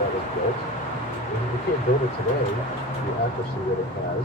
that was built. And you can't build it today, the accuracy that it has.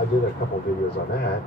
I did a couple videos on that.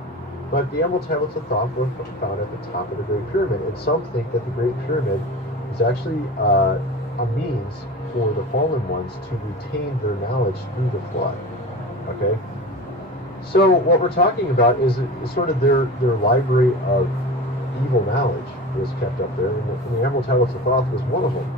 But the Emerald Tablets of Thoth were found at the top of the Great Pyramid, and some think that the Great Pyramid is actually a means for the fallen ones to retain their knowledge through the flood. Okay? So what we're talking about is sort of their library of evil knowledge was kept up there, and the Emerald Tablets of Thoth was one of them.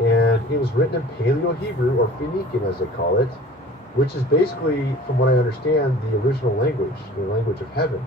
And it was written in Paleo-Hebrew, or Phoenician as they call it, which is basically, from what I understand, the original language, the language of heaven.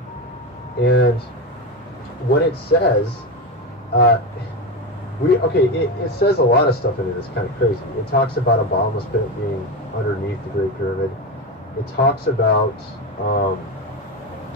And what it says, it says a lot of stuff in it that's kind of crazy. It talks about a bottomless pit being underneath the Great Pyramid. It talks about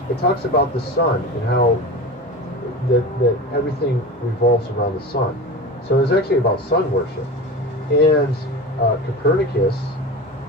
the sun and how that everything revolves around the sun. So it's actually about sun worship. And Copernicus,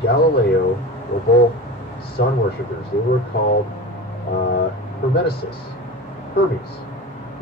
Galileo were both sun worshippers. They were called Hermes,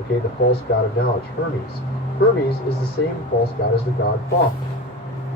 okay, the false god of knowledge, Hermes. Hermes is the same false god as the god Thoth.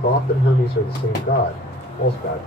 Thoth and Hermes are the same god, false god.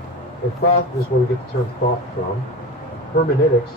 And Thoth is where we get the term thought from. Hermeneutics,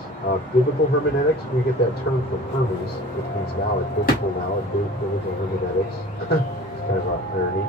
biblical hermeneutics, we get that term from Hermes, which means knowledge, biblical knowledge, biblical hermeneutics. It's kind of an irony,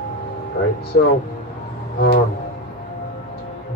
right? So,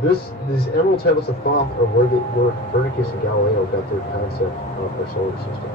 these Emerald Tablets of Thoth are where Copernicus and Galileo got their concept of their solar system.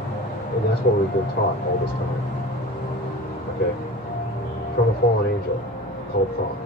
And that's what we've been taught all this time. Okay? From a fallen angel called Thoth,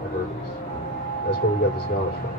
or Hermes. That's where we got this knowledge from.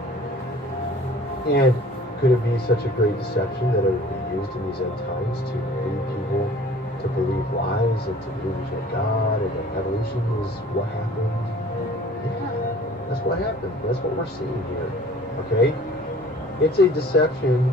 And could it be such a great deception that it would be used in these end times to lead people to believe lies and to believe there's no God and that evolution is what happened? Yeah, that's what happened. That's what we're seeing here. Okay? It's a deception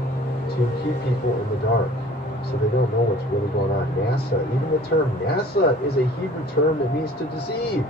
to keep people in the dark so they don't know what's really going on. NASA, even the term NASA is a Hebrew term that means to deceive.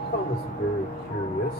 I found this very curious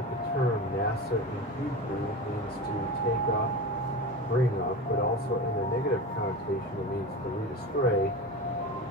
that the term NASA in Hebrew means to take up, bring up, but also in a negative connotation it means to lead astray,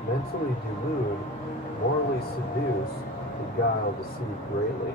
mentally delude, morally seduce, beguile, deceive greatly.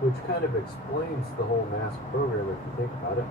Which kind of explains the whole mask program if you think about it.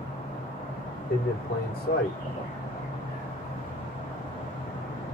Hidden in plain sight.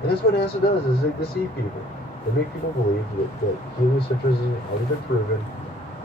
And that's what NASA does, is they deceive people. They make people believe that heliocentrism has already been proven.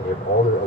They have all their...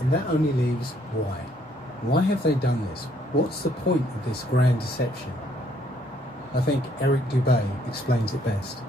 And that only leaves why. Why have they done this? What's the point of this grand deception? I think Eric Dubay explains it best.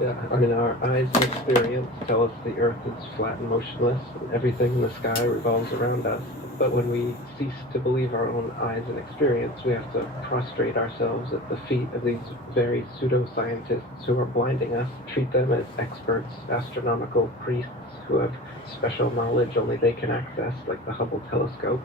Yeah, I mean, our eyes and experience tell us the earth is flat and motionless, and everything in the sky revolves around us. But when we cease to believe our own eyes and experience, we have to prostrate ourselves at the feet of these very pseudoscientists who are blinding us, treat them as experts, astronomical priests who have special knowledge only they can access, like the Hubble telescope.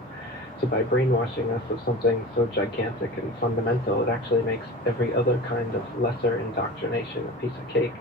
So by brainwashing us of something so gigantic and fundamental, it actually makes every other kind of lesser indoctrination a piece of cake.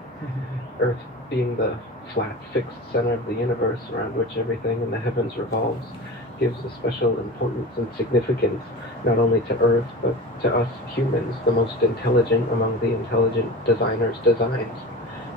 Earth being the flat, fixed center of the universe around which everything in the heavens revolves gives a special importance and significance not only to Earth, but to us humans, the most intelligent among the intelligent designers' designs.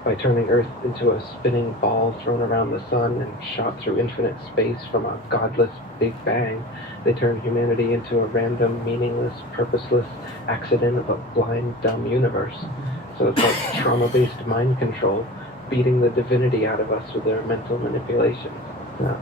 By turning Earth into a spinning ball thrown around the sun and shot through infinite space from a godless Big Bang, they turn humanity into a random, meaningless, purposeless accident of a blind, dumb universe. So it's like trauma-based mind control, beating the divinity out of us with their mental manipulation.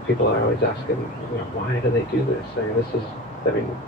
People are always asking, why do they do this?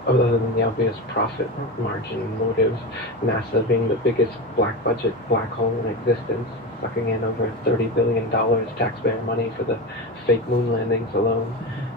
Other than the obvious profit margin motive, NASA being the biggest black budget black hole in existence, sucking in over $30 billion taxpayer money for the fake moon landings alone.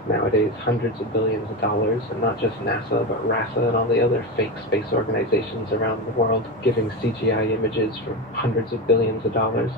Nowadays, hundreds of billions of dollars, and not just NASA, but RASA and all the other fake space organizations around the world giving CGI images for hundreds of billions of dollars.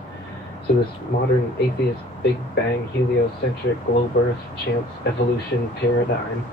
So this modern atheist Big Bang heliocentric globe Earth chance evolution paradigm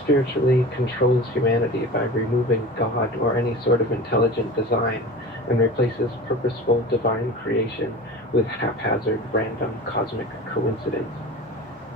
spiritually controls humanity by removing God or any sort of intelligent design and replaces purposeful divine creation with haphazard random cosmic coincidence.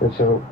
And so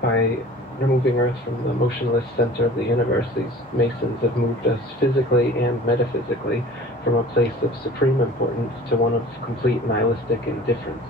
by removing Earth from the motionless center of the universe, these Masons have moved us physically and metaphysically from a place of supreme importance to one of complete nihilistic indifference.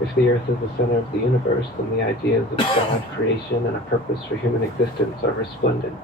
If the Earth is the center of the universe, then the ideas of God, creation, and a purpose for human existence are resplendent.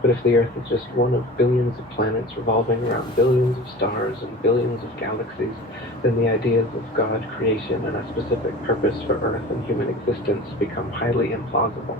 But if the Earth is just one of billions of planets revolving around billions of stars and billions of galaxies, then the ideas of God, creation, and a specific purpose for Earth and human existence become highly implausible.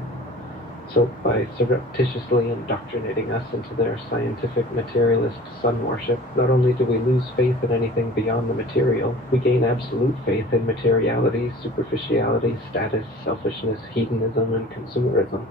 So, by surreptitiously indoctrinating us into their scientific materialist sun worship, not only do we lose faith in anything beyond the material, we gain absolute faith in materiality, superficiality, status, selfishness, hedonism, and consumerism.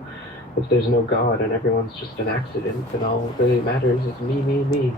If there's no God and everyone's just an accident, then all that really matters is me, me, me.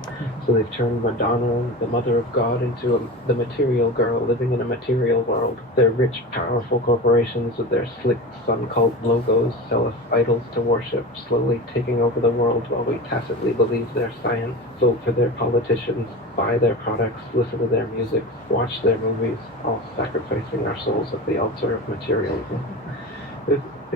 So they've turned Madonna, the mother of God, into the material girl living in a material world. Their rich, powerful corporations with their slick sun cult logos sell us idols to worship, slowly taking over the world while we tacitly believe their science, vote for their politicians, buy their products, listen to their music, watch their movies, all sacrificing our souls at the altar of materialism.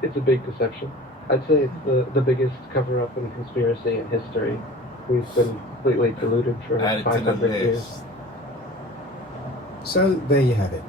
It's a big deception. I'd say it's the biggest cover-up and conspiracy in history. We've been completely deluded for 500 years. So there you have it.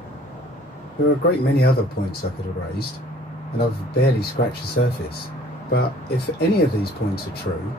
There are a great many other points I could have raised, and I've barely scratched the surface. But if any of these points are true,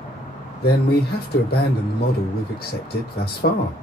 then we have to abandon the model we've accepted thus far.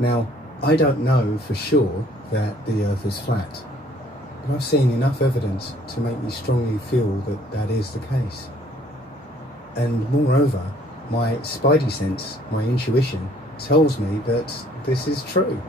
Now, I don't know for sure that the Earth is flat, but I've seen enough evidence to make me strongly feel that that is the case. And moreover, my spidey sense, my intuition, tells me that this is true.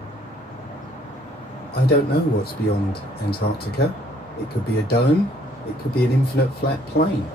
I don't know what's beyond Antarctica. It could be a dome, it could be an infinite flat plane.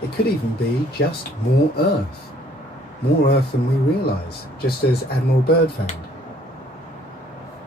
It could even be just more Earth. More Earth than we realise, just as Admiral Byrd found.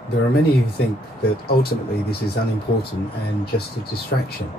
There are many who think that ultimately this is unimportant and just a distraction.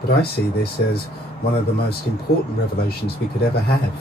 But I see this as one of the most important revelations we could ever have.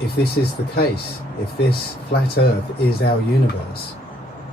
If this is the case, if this flat Earth is our universe,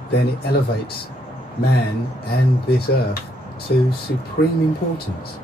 then it elevates man and this Earth to supreme importance,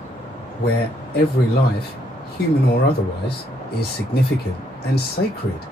where every life, human or otherwise, is significant and sacred.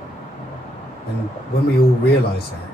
And when we all realise that,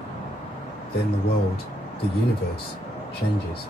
then the world, the universe, changes.